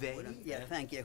They Yeah, thank you.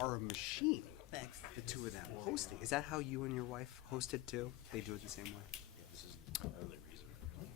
are a machine. Thanks. The two of them hosting. Is that how you and your wife hosted too? They do it the same way.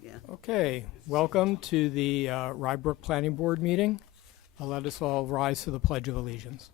Yeah. Okay, welcome to the Rybrook Planning Board meeting. Let us all rise to the Pledge of Allegiance.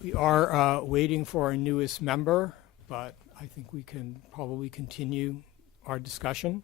We are waiting for our newest member, but I think we can probably continue our discussion.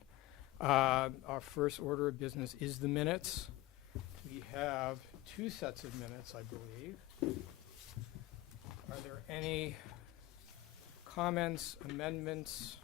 Our first order of business is the minutes. We have two sets of minutes, I believe. Are there any comments, amendments,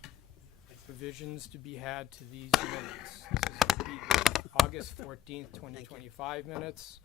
revisions to be had to these minutes? This is the August 14th, 2025 minutes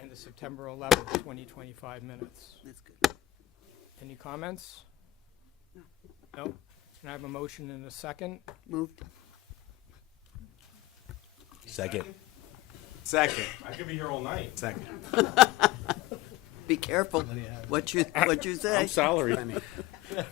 and the September 11th, 2025 minutes. That's good. Any comments? No? Can I have a motion in a second? Moved. Second. Second. I could be here all night. Second. Be careful what you say. I'm salary.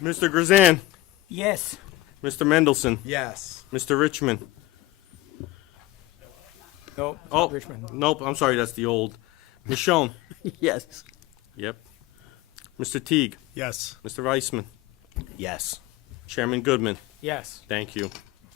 Mr. Grzan, Yes. Mr. Mendelson, Yes. Mr. Richmond. No, Oh, Richmond. nope, I'm sorry, that's the old. Michonne. Yes. Yep. Mr. Teague, Yes. Mr. Weissman, Yes. Chairman Goodman. Yes. Thank you.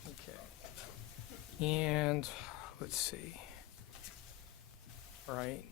Okay. And let's see. All right.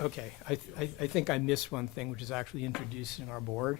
Okay. I think I missed one thing, which is actually introducing our board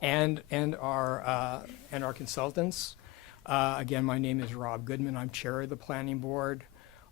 and our consultants. Again, my name is Rob Goodman. I'm chair of the planning board.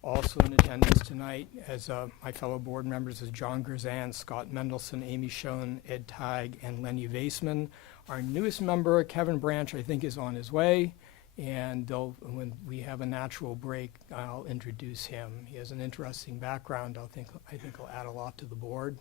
Also in attendance tonight as my fellow board members is John Grzan, Scott Mendelson, Amy Schoen, Ed Teig, and Lenny Vaisman. Our newest member, Kevin Branch, I think is on his way. And when we have a natural break, I'll introduce him. He has an interesting background. I think he'll add a lot to the board.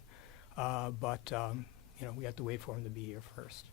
But we have to wait for him to be here first.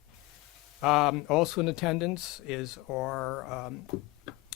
Also in attendance is our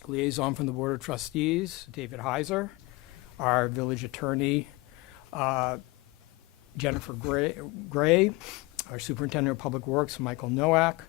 liaison from the Board of Trustees, David Heiser, our village attorney, Jennifer Gray, our superintendent of public works, Michael Nowak,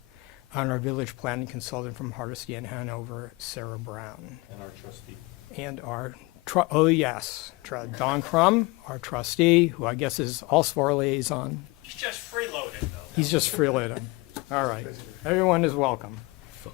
and our village planning consultant from Hardesty and Hanover, Sarah Brown. And our trustee. And our, Don Crum, our trustee, who I guess is also our liaison. He's just freeloading, though. He's just freeloading. All right. Everyone is welcome.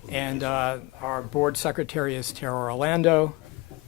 And our board secretary is Tara Orlando,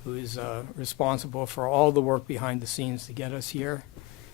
who is responsible for all the work behind the scenes to get us here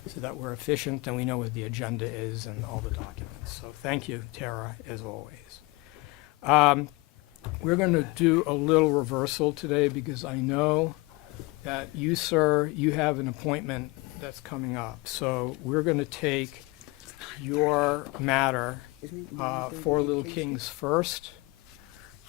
so that we're efficient and we know what the agenda is and all the documents. So thank you, Tara, as always. We're going to do a little reversal today because I know that you, sir, you have an appointment that's coming up. So we're going to take your matter, Four Little Kings first.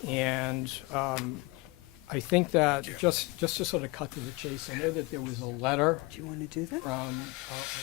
And I think that just to sort of cut to the chase, I know that there was a letter Do you want to do that? from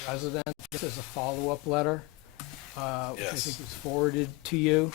a resident. This is a follow-up letter, which I think was forwarded to you.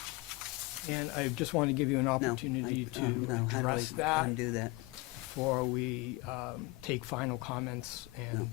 And I just want to give you an No. opportunity to no. How do address I that undo that? before we take final comments and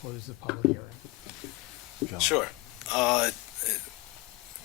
close the public hearing. Sure.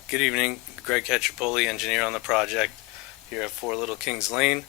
Good evening. Greg Ketchapoli, engineer on the project here at 4 Little Kings Lane.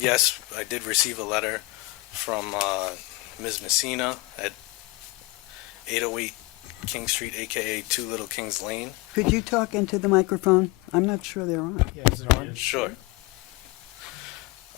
Yes, I did receive a letter from Ms. Messina at 808 King Street, aka 2 Little Kings Lane. Could you talk into the microphone? I'm not sure they're on. Yeah, is it on? Sure.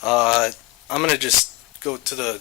I'm gonna just go to the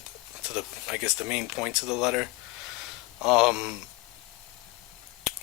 I guess the main points of the letter.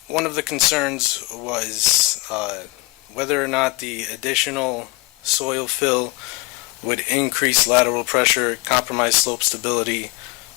One of the concerns was whether or not the additional soil fill would increase lateral pressure, compromise slope stability,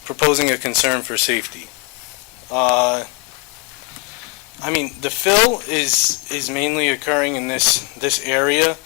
proposing a concern for safety. I mean, the fill is mainly occurring in this area.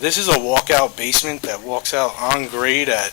This is a walkout basement that walks out on grade at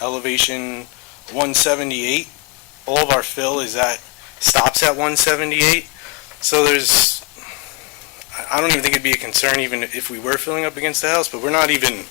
elevation 178. All of our fill stops at 178. So I don't even think it'd be a concern even if we were filling up against the house, but we're not even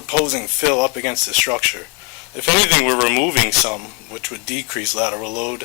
proposing fill up against the structure. If anything, we're removing some, which would decrease lateral load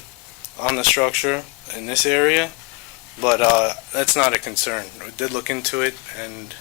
on the structure in this area, but that's not a concern. We did look into it, and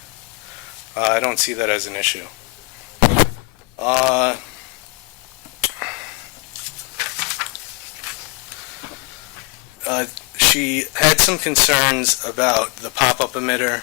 I don't see that as an issue. She had some concerns about the pop-up emitter,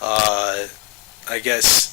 I guess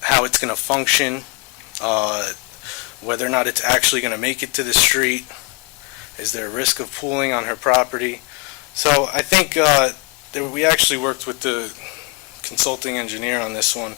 how it's going to function, whether or not it's actually going to make it to the street. Is there a risk of pooling on her property? So I think we actually worked with the consulting engineer on this one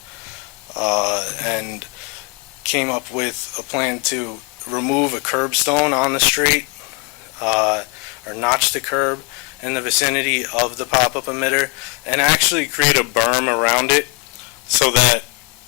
and came up with a plan to remove a curbstone on the street or notch the curb in the vicinity of the pop-up emitter and actually create a berm around it so that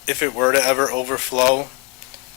if it were to ever overflow,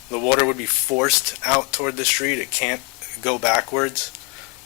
the water would be forced out toward the street. It can't go backwards.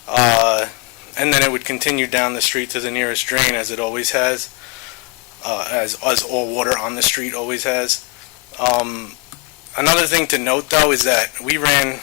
And then it would continue down the street to the nearest drain as it always has, as all water on the street always has. Another thing to note, though, is that we ran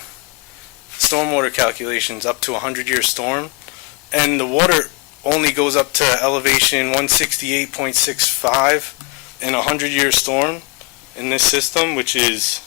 stormwater calculations up to a 100-year storm, and the water only goes up to elevation 168.65 in a 100-year storm in this system, which is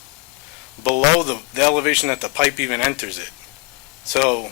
below the elevation that the pipe even enters it. So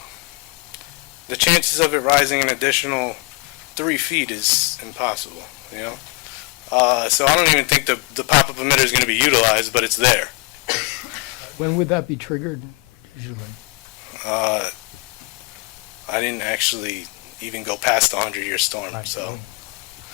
the chances of it rising an additional 3 feet is impossible, you know? So I don't even think the pop-up emitter is going to be utilized, but it's there. When would that be triggered usually? I didn't actually even go past the 100-year storm, Right. so.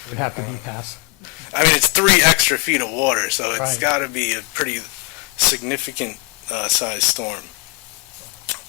It would have to be passed. I mean, it's 3 extra feet of water, so it's Right. got to be a pretty significant size storm.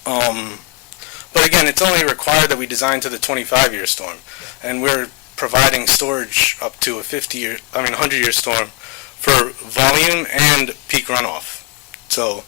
But again, it's only required that we design to the 25-year storm, and we're providing storage up to a 100-year storm for volume and peak runoff. So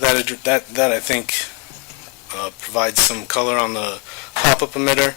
that I think provides some color on the pop-up emitter.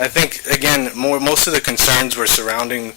I think again, most of the concerns were surrounding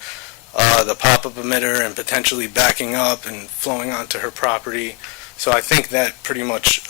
the pop-up emitter and potentially backing up and flowing onto her property. So I think that pretty much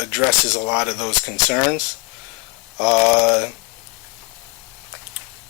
addresses a lot of those concerns.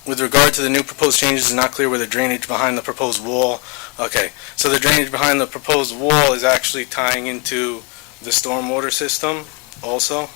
With regard to the new proposed changes, it's not clear where the drainage behind the proposed wall. Okay, so the drainage behind the proposed wall is actually tying into the stormwater system also.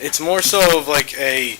It's more so of like a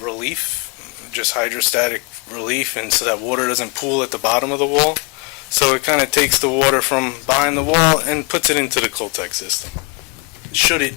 relief, just hydrostatic relief, and so that water doesn't pool at the bottom of the wall. So it kind of takes the water from behind the wall and puts it into the Coltech system. Should it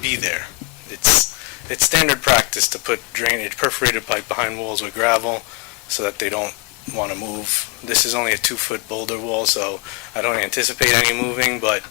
be there? It's standard practice to put drainage, perforated pipe behind walls with gravel so that they don't want to move. This is only a 2-foot boulder wall, so I don't anticipate any moving, but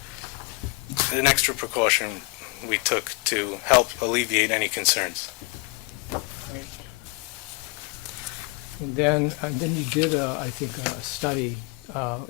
an extra precaution we took to help alleviate any concerns. And then you did, I think, a study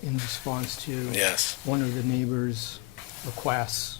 in response to Yes. one of the neighbors' requests.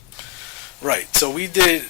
Right, so we did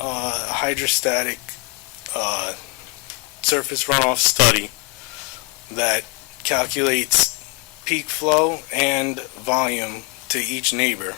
a hydrostatic surface runoff study that calculates peak flow and volume to each neighbor.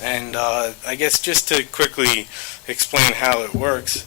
And I guess just to quickly explain how it works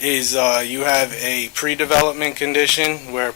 is you have a pre-development condition where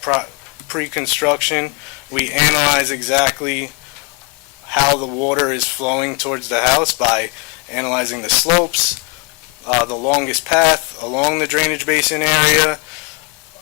pre-construction we analyze exactly how the water is flowing towards the house by analyzing the slopes, the longest path along the drainage basin area,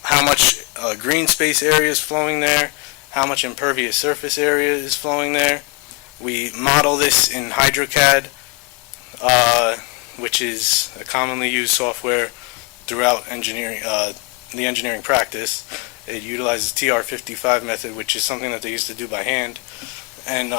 how much green space area is flowing there, how much impervious surface area is flowing there. We model this in HydroCAD, which is a commonly used software throughout engineering, the engineering practice. It utilizes TR55 method, which is something that they used to do by hand, and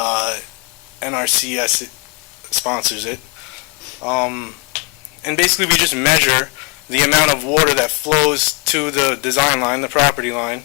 NRCS sponsors it. And basically we just measure the amount of water that flows to the design line, the property line,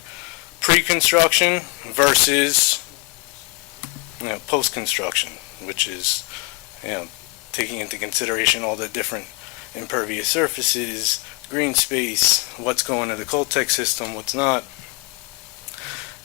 pre-construction versus post-construction, which is, taking into consideration all the different impervious surfaces, green space, what's going to the Coltech system, what's not.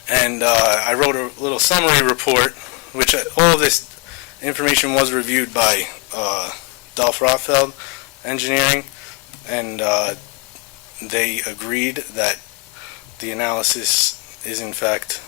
And I wrote a little summary report, which all of this information was reviewed by Dolph Rothfeld Engineering, and they agreed that the analysis is in fact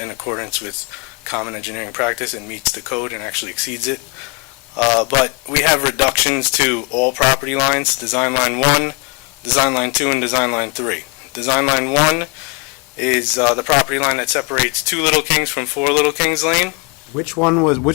in accordance with common engineering practice and meets the code and actually exceeds it. But we have reductions to all property lines: Design Line 1, Design Line 2, and Design Line 3. Design Line 1 is the property line that separates 2 Little Kings from 4 Little Kings Lane. Which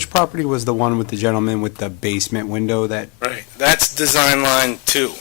property was the one with the gentleman with the basement window that, Right. That's Design Line 2.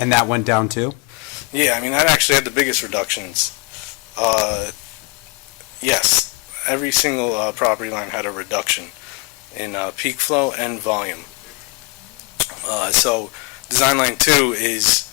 and that went down too? Yeah, I mean, that actually had the biggest reductions. Yes, every single property line had a reduction in peak flow and volume. So Design Line 2 is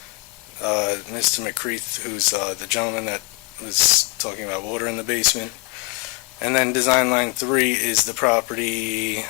Mr. McCreath, who's the gentleman that was talking about water in the basement. And then Design Line 3 is the property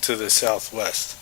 to the southwest,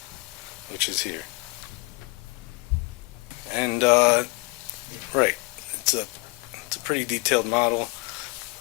which is here. And, right, it's a pretty detailed model,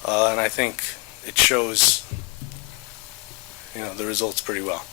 and I think it shows, the results pretty well.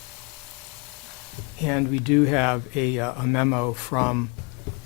And we do have a memo from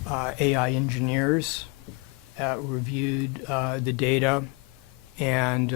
AI engineers that reviewed the data, and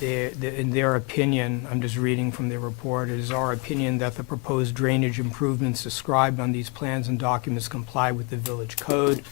in their opinion, I'm just reading from their report, it is our opinion that the proposed drainage improvements described on these plans and documents comply with the village code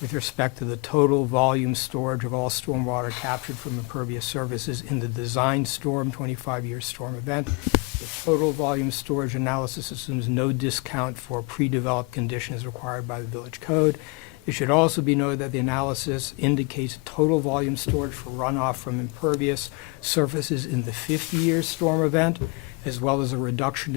with respect to the total volume storage of all stormwater captured from impervious surfaces in the designed storm, 25-year storm event. The total volume storage analysis assumes no discount for pre-developed conditions required by the village code. It should also be noted that the analysis indicates total volume storage for runoff from impervious surfaces in the 50-year storm event, as well as a reduction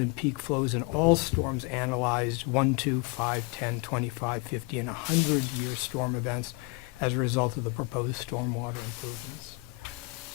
in peak flows in all storms analyzed 1, 2, 5, 10, 25, 50, and 100-year storm events as a result of the proposed stormwater improvements.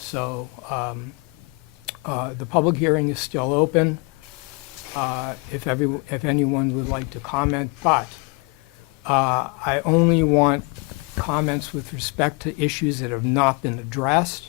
So the public hearing is still open if anyone would like to comment, but I only want comments with respect to issues that have not been addressed.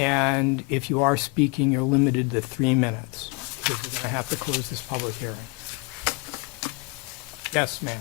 And if you are speaking, you're limited to 3 minutes, because we're going to have to close this public hearing. Yes, ma'am.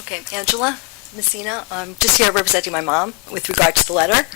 Okay, Angela Messina, I'm just here representing my mom with regard to the letter.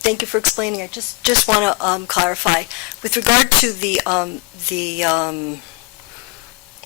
Thank you for explaining. I just want to clarify. With regard to the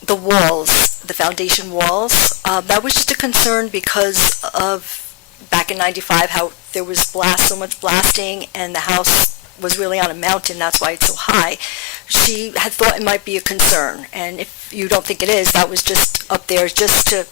walls, the foundation walls, that was just a concern because of back in '95 how there was so much blasting, and the house was really on a mountain. That's why it's so high. She had thought it might be a concern, and if you don't think it is, that was just up there just to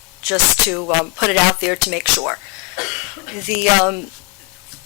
put it out there to make sure.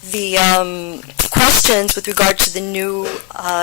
The questions with regard to the new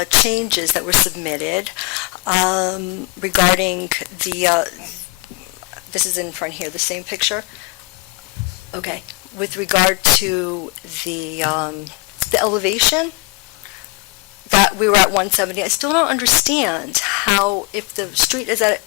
changes that were submitted regarding this is in front here, the same picture. Okay, with regard to the elevation that we were at 170, I still don't understand how, if the street is at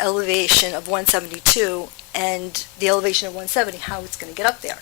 elevation of 172 and the elevation of 170, how it's going to get up there,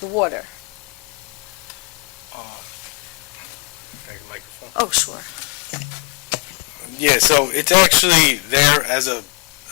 the water. Microphone. Oh, sure. Yeah, so it's actually there as a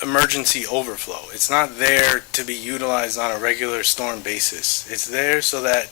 emergency overflow. It's not there to be utilized on a regular storm basis. It's there so that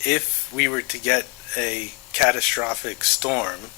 if we were to get a catastrophic storm,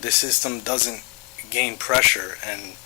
the system doesn't gain pressure and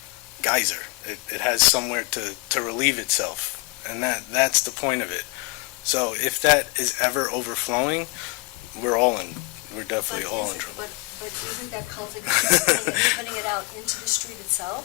geyser. It has somewhere to relieve itself, and that's the point of it. So if that is ever overflowing, we're definitely all in trouble. But isn't that Celtic putting it out into the street itself?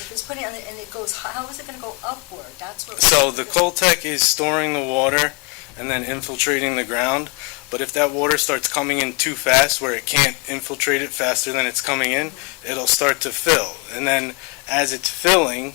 If it's putting it and it goes, how is it going to go upward? That's what. So the Coltech is storing the water and then infiltrating the ground. But if that water starts coming in too fast, where it can't infiltrate it faster than it's coming in, it'll start to fill. And then as it's filling,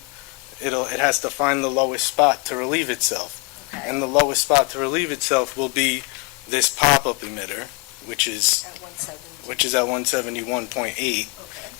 it has to find the lowest spot to relieve itself. Okay. And the lowest spot to relieve itself will be this pop-up emitter, which is At 170. which is at 171.8, Okay.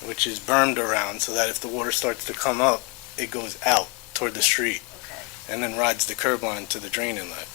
which is bermed around so that if the water starts to come up, it goes out toward the street Okay. and then rides the curb line to the drain inlet.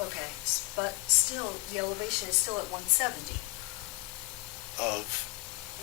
Okay. But still, the elevation is still at 170, Of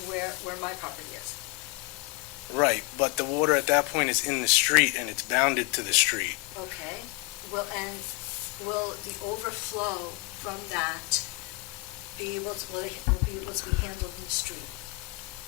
where my property is. right, but the water at that point is in the street and it's bounded to the street. Okay. Will the overflow from that be able to, will be able to be handled in the street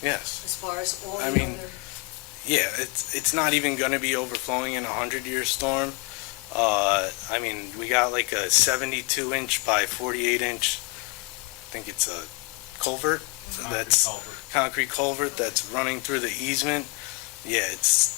Yes. as far as all I the mean, other? Yeah, it's not even going to be overflowing in a 100-year storm. I mean, we got like a 72-inch by 48-inch. I think it's a culvert. That's concrete culvert that's running through the easement. Yeah, it's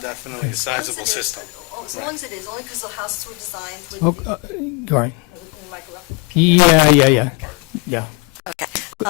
definitely a sizable system. As long as it is, only because the houses were designed with Oh, the, go ahead. micro. Yeah. Okay.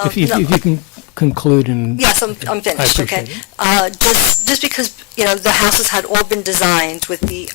If you, no. if you can conclude and. Yes, I'm finished, okay. appreciate it. Just because, the houses had all been designed with the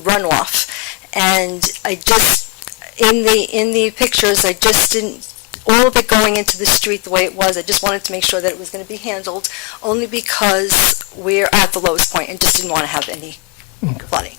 runoff, and I just, in the pictures, I just didn't, all of it going into the street the way it was, I just wanted to make sure that it was going to be handled, only because we're at the lowest point and just didn't want to have any flooding.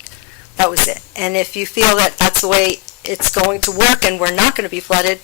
That was it. And if you feel that that's the way it's going to work and we're not going to be flooded,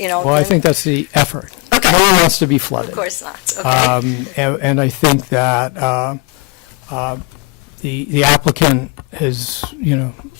Well, I then- think that's the effort. Okay. No one wants to be flooded. Of course not, okay. And I think that the applicant has,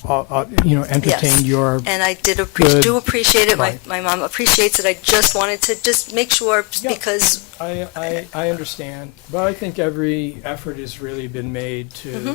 entertained your, And I do Good. appreciate it. Right. My mom appreciates it. I just wanted to just make sure Yeah. because, I understand, but I think every effort has really been made Mm-hmm.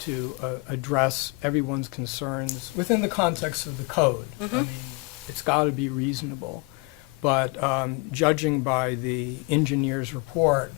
to address everyone's concerns within the context of the code. Mm-hmm. I mean, it's got to be reasonable. But judging by the engineer's report,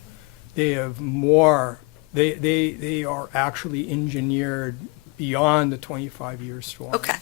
they have more, they are actually engineered beyond the 25-year storm. okay,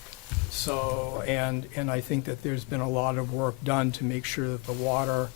So, and I think that there's been a lot of work done to make sure that the water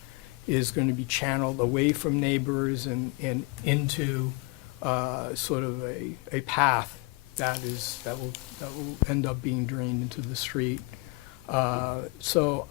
is going to be channeled away from neighbors and into sort of a path that will end up being drained into the street. So,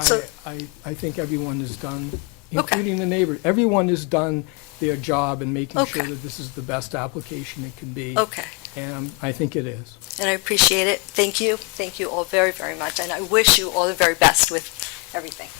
So- I think everyone has done, Okay. including the neighbors, everyone has done their job in making sure Okay. that this is the best application it can be. okay. And I think it is. And I appreciate it. Thank you. Thank you all very, very much. And I wish you all the very best with everything.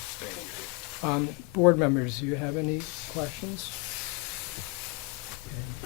Board members, do you have any questions?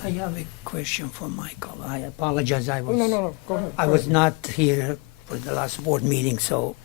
I have a question for Michael. I apologize, Oh, no, go ahead. I go was ahead. not here for the last board meeting, so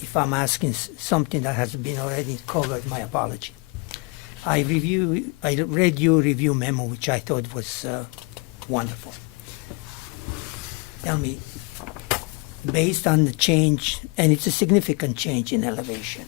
if I'm asking something that has been already covered, my apology. I read your review memo, which I thought was wonderful. Tell me, based on the change, and it's a significant change in elevation,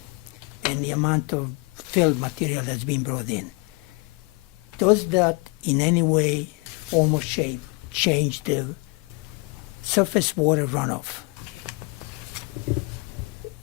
and the amount of filled material that's been brought in, does that in any way, form or shape, change the surface water runoff?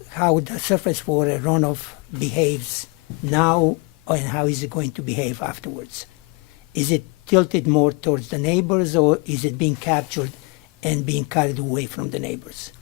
How the surface water runoff behaves now and how is it going to behave afterwards? Is it tilted more towards the neighbors or is it being captured and being carried away from the neighbors?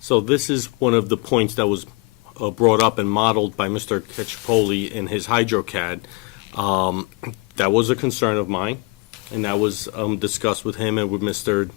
So this is one of the points that was brought up and modeled by Mr. Cacciapoli in his HydroCAD. That was a concern of mine, and that was discussed with him and with Mr.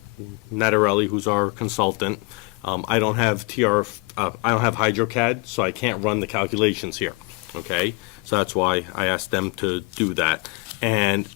Natarelli, who's our consultant. I don't have HydroCAD, so I can't run the calculations here, okay? So that's why I asked them to do that. And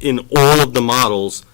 in all of the models,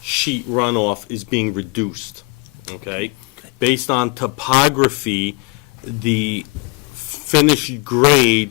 sheet runoff is being reduced, okay? Based on topography, the finished grade,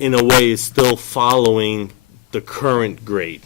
in a way, is still following the current grade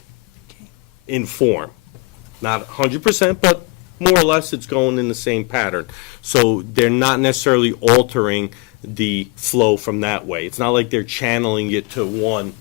in form. Not 100%, but more or less it's going in the same pattern. So they're not necessarily altering the flow from that way. It's not like they're channeling it to one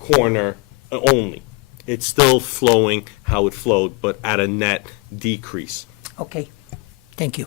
corner only. It's still flowing how it flowed, but at a net decrease. Okay, thank you.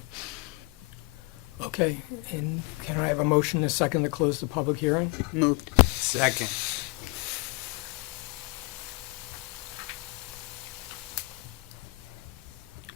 Okay, and can I have a motion and a second to close the public hearing? Moved. Second.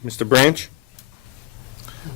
Mr. Branch?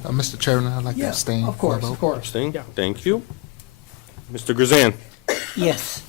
Mr. Chairman, I'd like to Yeah, abstain. of course, from of my vote. course. Abstain? Yeah. Thank you. Mr. Grzan? Yes.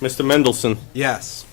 Mr. Mendelson? Yes.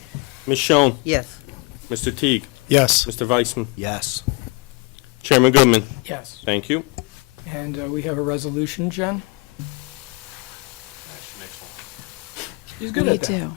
Ms. Schoen? Yes. Mr. Teague? Yes. Mr. Weissman? Yes. Chairman Goodman? Yes. Thank you. And we have a resolution, Jen? She's good We at that. do.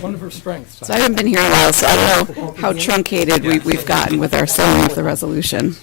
One of her strengths. So I haven't been here a while, so I don't know how truncated we've gotten with our selling of the resolution.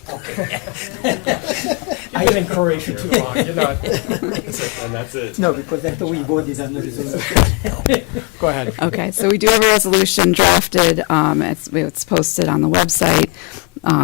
I didn't encourage you too long, you're not. And that's it. No, because after we voted on the resolution. Go ahead. Okay, so we do have a resolution drafted. It's posted on the website.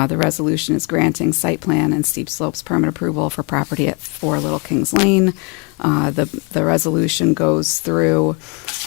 The resolution is granting site plan and steep slopes permit approval for property at 4 Little Kings Lane. The resolution goes through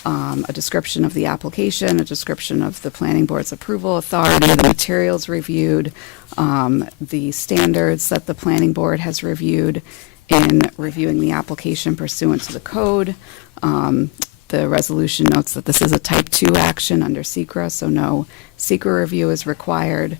a description of the application, a description of the planning board's approval authority, the materials reviewed, the standards that the planning board has reviewed in reviewing the application pursuant to the code. The resolution notes that this is a type 2 action under SECRA, so no SECRA review is required.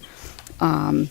The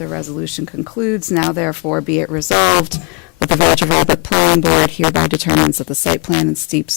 resolution concludes, now therefore be it resolved that the Village of Albert Planning Board hereby determines that the site plan and steep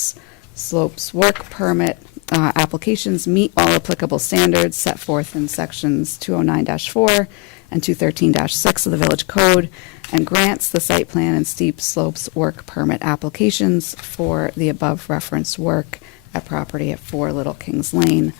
slopes work permit applications meet all applicable standards set forth in sections 209-4 and 213-6 of the Village Code, and grants the site plan and steep slopes work permit applications for the above referenced work at property at 4 Little Kings Lane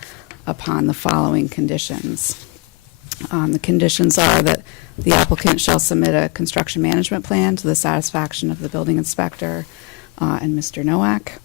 upon the following conditions. The conditions are that the applicant shall submit a construction management plan to the satisfaction of the building inspector and Mr. Nowak.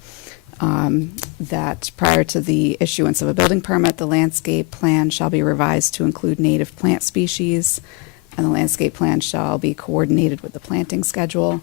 That prior to the issuance of a building permit, the landscape plan shall be revised to include native plant species, and the landscape plan shall be coordinated with the planting schedule.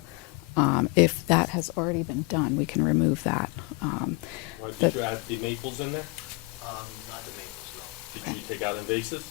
If that has already been done, we can remove that. Why did you add the maples in there? Not the maples, no. Did you take out invasives?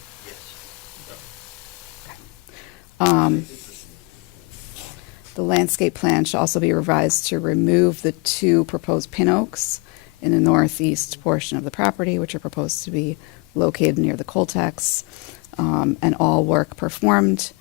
The landscape plan shall also be revised to remove the 2 proposed pin oaks in the northeast portion of the property, which are proposed to be located near the Coltex, and all work performed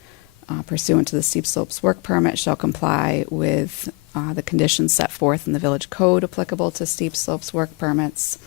pursuant to the steep slopes work permit shall comply with the conditions set forth in the village code applicable to steep slopes work permits.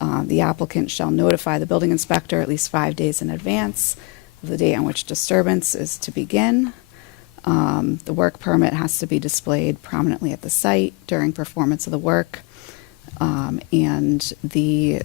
The applicant shall notify the building inspector at least 5 days in advance of the date on which disturbance is to begin. The work permit has to be displayed prominently at the site during performance of the work. And the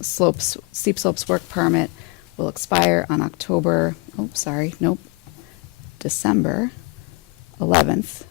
steep slopes work permit will expire on December 11th,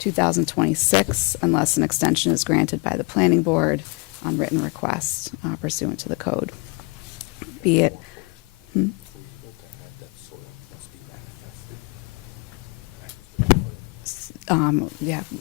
2026, unless an extension is granted by the planning board on written request pursuant to the code. Be it,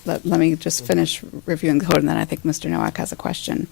let me just finish reviewing the code, and then I think Mr. Nowak has a question.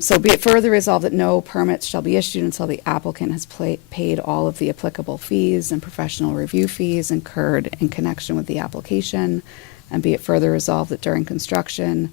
So be it further resolved that no permits shall be issued until the applicant has paid all of the applicable fees and professional review fees incurred in connection with the application. And be it further resolved that during construction,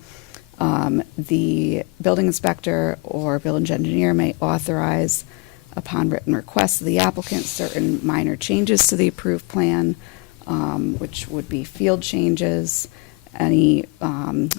the building inspector or village engineer may authorize, upon written request of the applicant, certain minor changes to the approved plan, which would be field changes. Any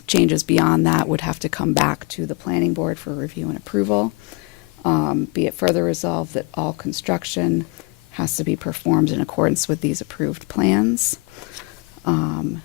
changes beyond that would have to come back to the planning board for review and approval. Be it further resolved that all construction has to be performed in accordance with these approved plans. And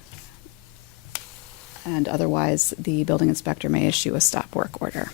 otherwise, the building inspector may issue a stop work order.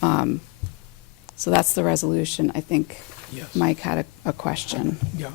So that's the resolution. I think Yes. Mike had a question. Yeah.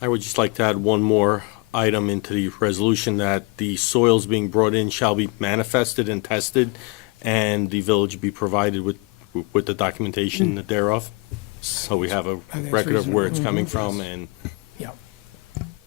I would just like to add one more item into the resolution, that the soils being brought in shall be manifested and tested, and the village be provided with the documentation thereof. So we have a I think it's record of where it's reasonable. coming Mhm. from, and Yeah.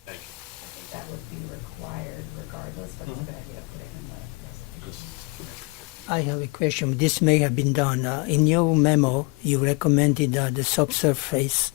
That would be required regardless, but it's a good idea to put it in the resolution. I have a question. This may have been done. In your memo, you recommended the subsurface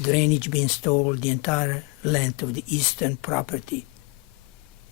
drainage be installed the entire length of the eastern property,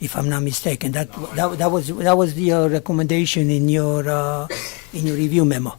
if I'm not mistaken. That was the recommendation in your review memo.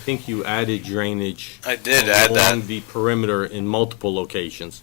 I think you added drainage. I did add that. Along the perimeter in multiple locations,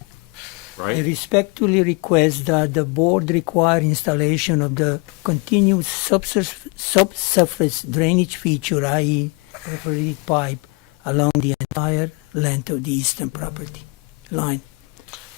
I right? respectfully request that the board require installation of the continuous subsurface drainage feature, i.e. perforated pipe, along the entire length of the eastern property line.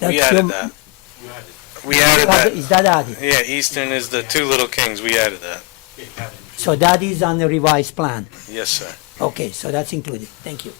We added that. We added that. Is that added? Yeah, Eastern is the two little kings. We added that. So that is on the revised plan? Yes, sir. Okay, so that's included. Thank you.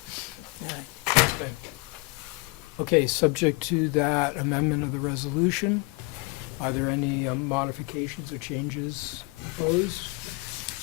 All right. Okay, subject to that amendment of the resolution, are there any modifications or changes proposed?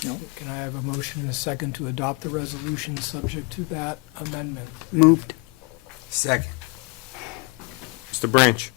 No. Can I have a motion and a second to adopt the resolution subject to that amendment? Moved. Second. Mr. Branch?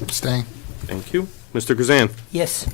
Abstain. Thank you. Mr. Kazan? Yes.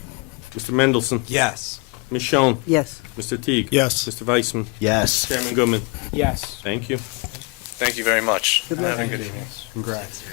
Mr. Mendelson? Yes. Ms. Schoen? Yes. Mr. Teague? Yes. Mr. Weissman? Yes. Chairman Goodman? Yes. Thank you. Thank you very much. Good Have luck. a good evening. Congrats.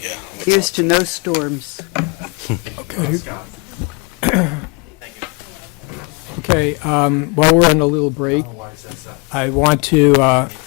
Yeah. Here's to no storms. Okay, while we're on a little break, I want to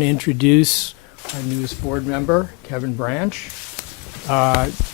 introduce our newest board member, Kevin Branch.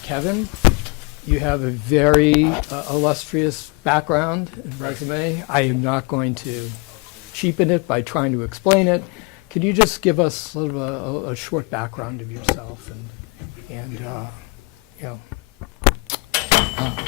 Kevin, you have a very illustrious background and resume. I am not going to cheapen it by trying to explain it. Could you just give us sort of a short background of yourself and you know,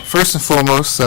First and foremost,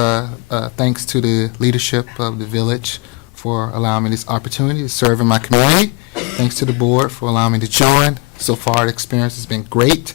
thanks to the leadership of the village for allowing me this opportunity to serve in my community. Thanks to the board for allowing me to join. So far, the experience has been great.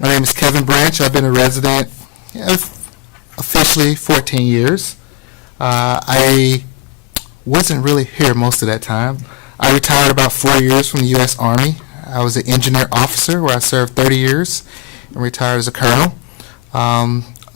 My name is Kevin Branch. I've been a resident officially 14 years. I wasn't really here most of that time. I retired about 4 years from the U.S. Army. I was an engineer officer where I served 30 years and retired as a colonel.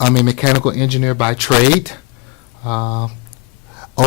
I'm a mechanical engineer by trade. Over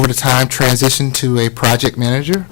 the time, transitioned to a project manager.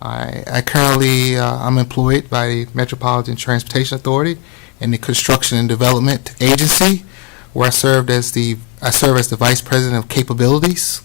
I currently I'm employed by the Metropolitan Transportation Authority in the Construction and Development Agency, where I serve as the Vice President of Capabilities.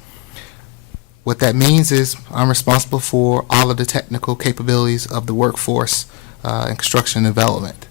What that means is I'm responsible for all of the technical capabilities of the workforce in construction and development.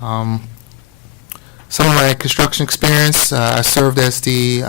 Some of my construction experience, I served as the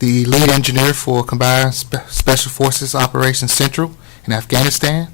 lead engineer for Combined Special Forces Operation Central in Afghanistan,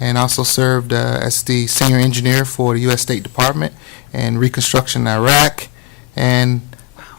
and also served as the senior engineer for the U.S. State Department in Reconstruction in Iraq, and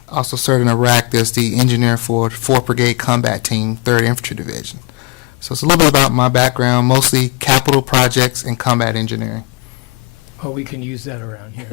also served in Iraq as the engineer for the 4th Brigade Combat Team, 3rd Infantry Division. So it's a little bit about my background, mostly capital projects and combat engineering. oh, we can use that around here.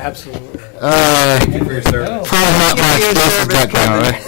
Absolutely. Probably not my extensive background, right?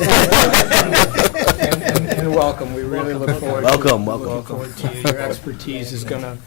And welcome, we really look forward to Welcome, looking welcome. forward to you. Your expertise is gonna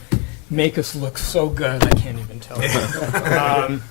make us look so good, I can't even tell you.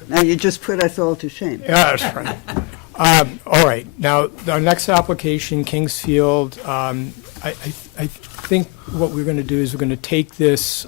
Now you just put us all to shame. Yeah, that's right. All right, now, our next application, Kingsfield, I think what we're gonna do is we're gonna take this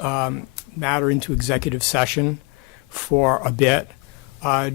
matter into executive session for a bit,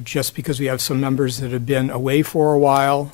just because we have some members that have been away for a while,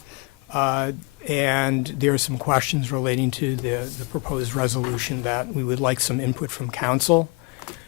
and there are some questions relating to the proposed resolution that we would like some input from council.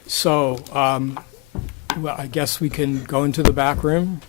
So, well, I guess we can go into the back room.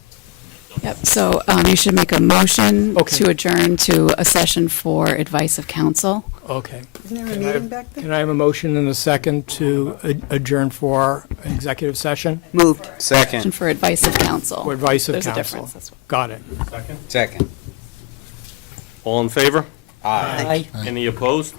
Yep, so you should make a motion Okay. to adjourn to a session for advice of counsel. Okay. Isn't there a Can I meeting have- back there? Can I have a motion and a second to adjourn for executive session Moved. Second. For advice of counsel. or advice of There's a counsel? difference. That's what- Got it. Second. All in favor? Aye. Any opposed?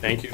Thank you.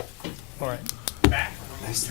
All right. That's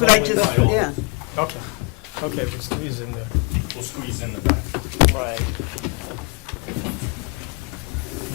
what I just, yeah. Okay. Okay, we'll squeeze in the. We'll squeeze in the back. Right.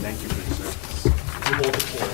Thank you for the service.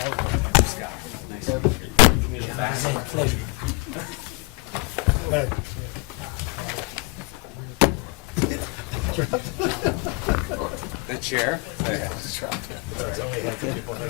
The chair?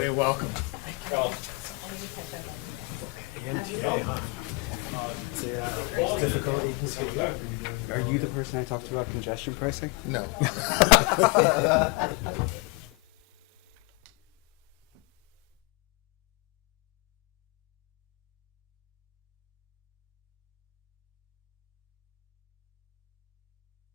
You're welcome. Are you the person I talked to about congestion pricing? No.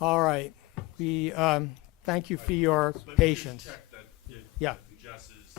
All right. We, thank you for your patience. Yeah. Jess is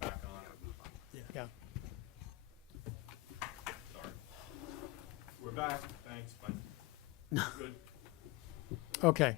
back on. Yeah. Sorry. We're back. Thanks. Bye. Good. Okay.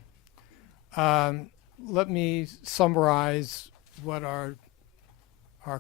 Let me summarize what our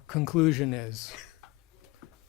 conclusion is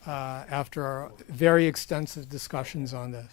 after our very extensive discussions on this.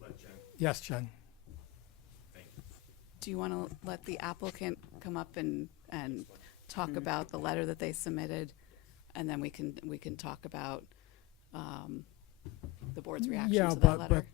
Let Jen. Yes, Jen? Thank you. Do you want to let the applicant come up and talk about the letter that they submitted? And then we can talk about the board's reaction Yeah, to that but, letter.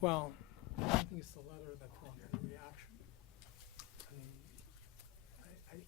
well, I think it's the letter that prompted the reaction. I mean,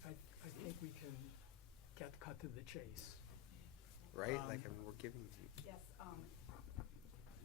I think we can get cut to the chase. Right? Like, I mean, we're giving you. Yes,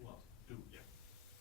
Well, yeah.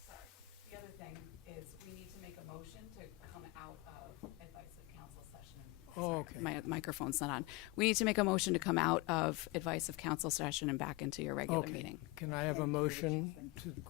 sorry. The other thing is we need to make a motion to come out of advice of council session. Oh, okay. My microphone's not on. We need to make a motion to come out of advice of council session and back into your regular Okay. meeting. Can I have a motion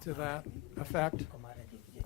to that effect?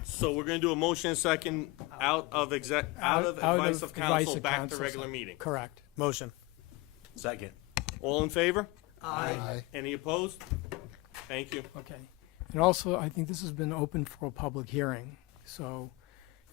So we're gonna do a motion and second out of advice of council, back to regular meeting. Correct. Motion. Second. All in favor? Aye. Any opposed? Thank you. Okay. And also, I think this has been open for a public hearing, so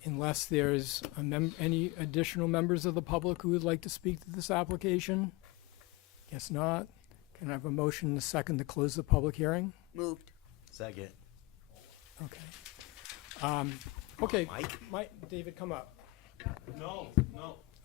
unless there's any additional members of the public who would like to speak to this application? Guess not. Can I have a motion and a second to close the public hearing? Moved. Second. Okay. Okay, Mike? David, come up. No.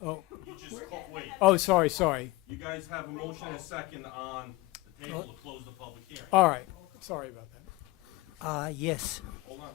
Oh, You just, wait. oh, sorry. You guys have a motion and a second on the table to close the public hearing. All right, sorry about that. Yes. Hold on.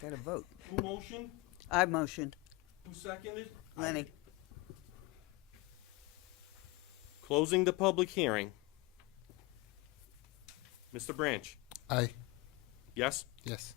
Got to vote. Who motioned? I motioned. Who seconded? Lenny. Closing the public hearing. Mr. Branch? Aye. Yes? Yes.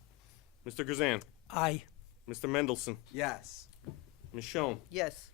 Mr. Grzan? Aye. Mr. Mendelson? Yes. Ms. Schoen? Yes.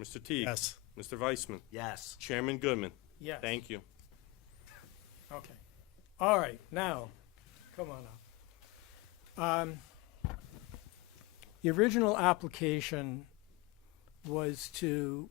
Mr. Teague? Yes. Mr. Weissman? Yes. Chairman Goodman? Yes. Thank you. Okay. All right, now, come on up. The original application was to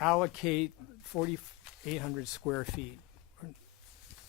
allocate 4,800 square feet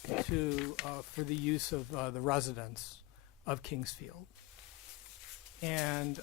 for the use of the residents of Kingsfield. And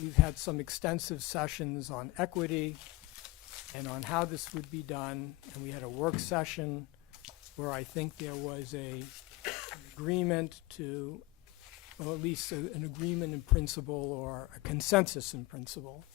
we've had some extensive sessions on equity and on how this would be done. And we had a work session where I think there was an agreement to, or at least an agreement in principle or a consensus in principle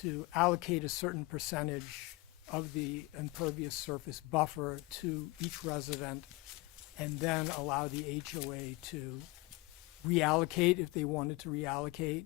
to allocate a certain percentage of the impervious surface buffer to each resident and then allow the HOA to reallocate if they wanted to reallocate,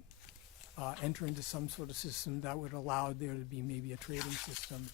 enter into some sort of system that would allow there to be maybe a trading system.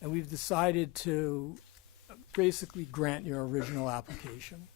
And we've decided to basically grant your original application,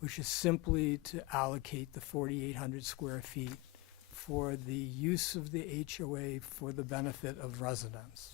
which is simply to allocate the 4,800 square feet for the use of the HOA for the benefit of residents,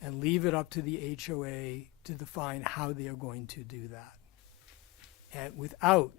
and leave it up to the HOA to define how they are going to do that, and without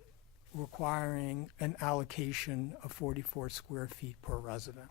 requiring an allocation of 44 square feet per resident.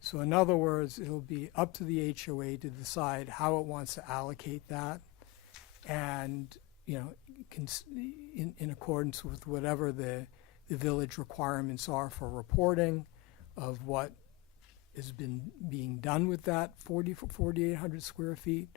So in other words, it'll be up to the HOA to decide how it wants to allocate that, and, you know, in accordance with whatever the village requirements are for reporting of what has been being done with that 4,800 square feet.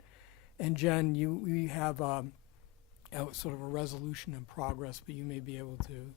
And Jen, we have sort of a resolution in progress, but you may be able to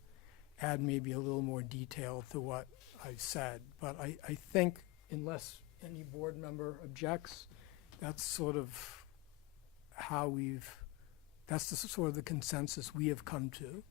add maybe a little more detail to what I've said. But I think unless any board member objects, that's sort of how that's the sort of the consensus we have come to.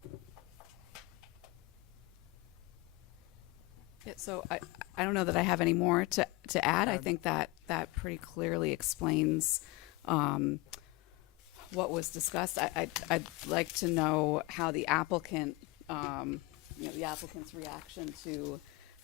Yeah, so I don't know that I have any more to add. I think that pretty clearly explains what was discussed. I'd like to know how the applicant, the applicant's reaction to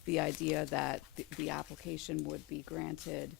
the idea that the application would be granted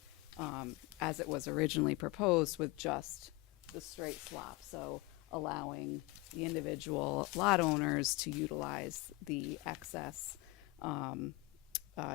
as it was originally proposed with just the straight slop. So allowing the individual lot owners to utilize the excess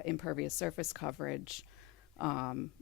impervious surface coverage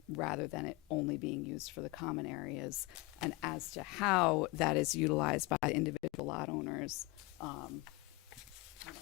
rather than it only being used for the common areas. And as to how that is utilized by individual lot owners,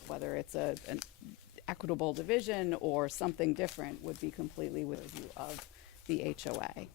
whether it's an equitable division or something different, would be completely with review of the HOA.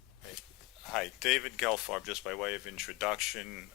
Hi, David Gelfarb, just by way of introduction.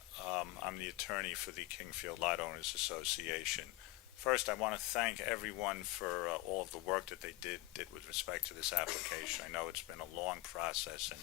I'm the attorney for the Kingfield Lot Owners Association. First, I want to thank everyone for all of the work that they did with respect to this application. I know it's been a long process, and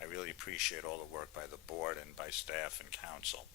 I really appreciate all the work by the board and by staff and council.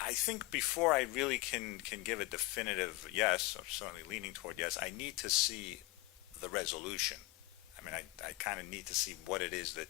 I think before I really can give a definitive yes, I'm certainly leaning toward yes, I need to see the resolution. I mean, I kind of need to see what it is that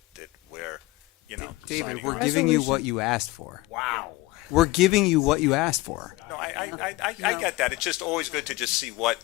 we're, David, signing we're on. giving you what you asked for. Wow. We're giving you what you asked for. No, I get that. It's just always good to just see what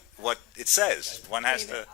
it says. One has to,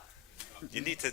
you need to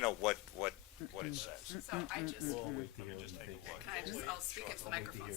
know what it says. So I just, I'll speak into the microphone.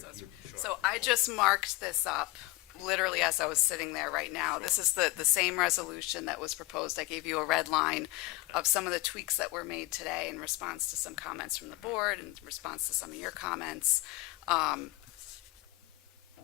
So I just marked this up, literally as I was sitting there right now. This is the same resolution that was proposed. I gave you a red line of some of the tweaks that were made today in response to some comments from the board and in response to some of your comments.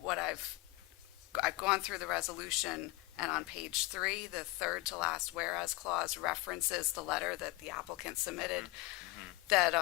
What I've gone through the resolution, and on page 3, the third to last whereas clause references the letter that the applicant submitted that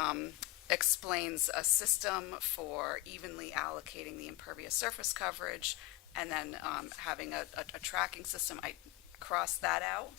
explains a system for evenly allocating the impervious surface coverage and then having a tracking system. I crossed that out.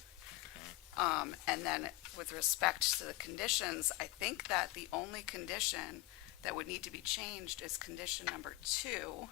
And then with respect to the conditions, I think that the only condition that would need to be changed is condition number 2,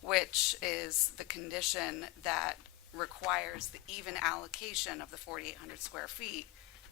which is the condition that requires the even allocation of the 4,800 square feet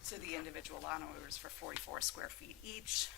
to the individual lot owners for 44 square feet each.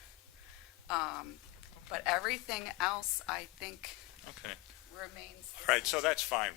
But everything else, I think, Okay. remains the All right, so same. that's fine.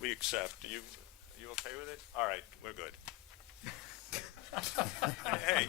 We accept. You okay with it? All right, we're good. Hey,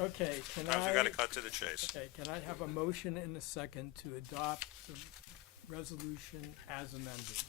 Okay, can sometimes we got to I, cut to the chase. okay, can I have a motion and a second to adopt the resolution as amended?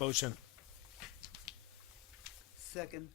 Motion. Second.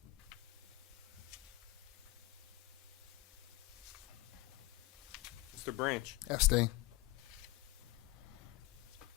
Mr. Branch, Abstain.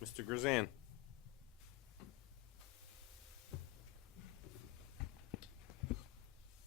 Mr. Grzan,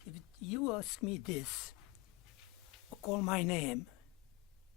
If you ask me this, or call my name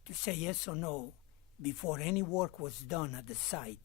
to say yes or no before any work was done at the site,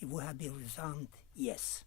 it would have been resound yes.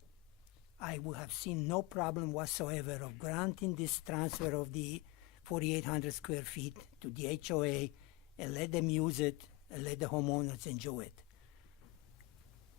I would have seen no problem whatsoever of granting this transfer of the 4,800 square feet to the HOA and let them use it and let the homeowners enjoy it.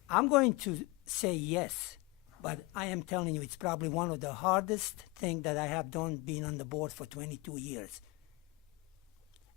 I'm going to say yes, but I am telling you, it's probably one of the hardest things that I have done being on the board for 22 years.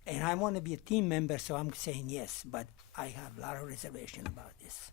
And I want to be a team member, so I'm saying yes, but I have a lot of reservation about this.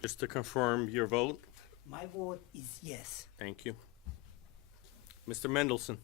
just to confirm your vote, My vote is yes. thank you. Mr. Mendelson,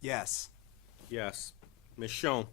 Yes. yes. Ms. Schoen,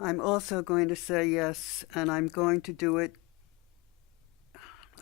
I'm also going to say yes, and I'm going to do it.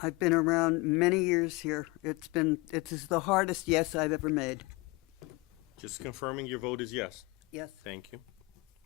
I've been around many years here. It is the hardest yes I've ever made. just confirming your vote is yes. Yes. Thank you.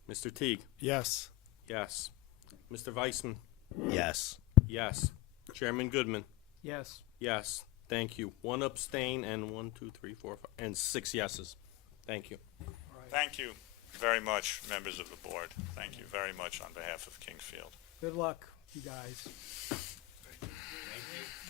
Mr. Teague, Yes. yes. Mr. Weissman, Yes. yes. Chairman Goodman, Yes. yes. Thank you. 1 abstain and 1, 2, 3, 4, 5, and 6 yeses. Thank you. Thank you very much, members of the board. Thank you very much on behalf of Kingfield. Good luck, you guys.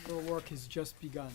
Your work has just begun.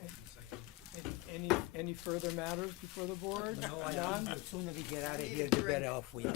Interesting. Any further matters before the board? No, None? the sooner we get out of here, the better off we are.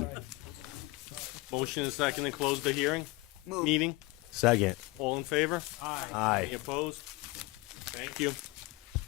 Motion is second to close the hearing, Move. meeting. Second. All in favor? Aye. Any opposed? Thank you.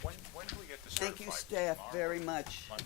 When do we get the Thank you, certified? staff, very much. Monday?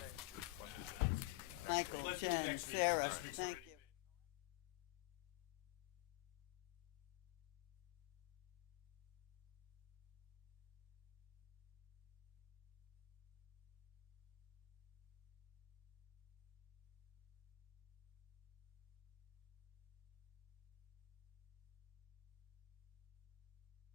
Michael, Jen, Sarah, thank you.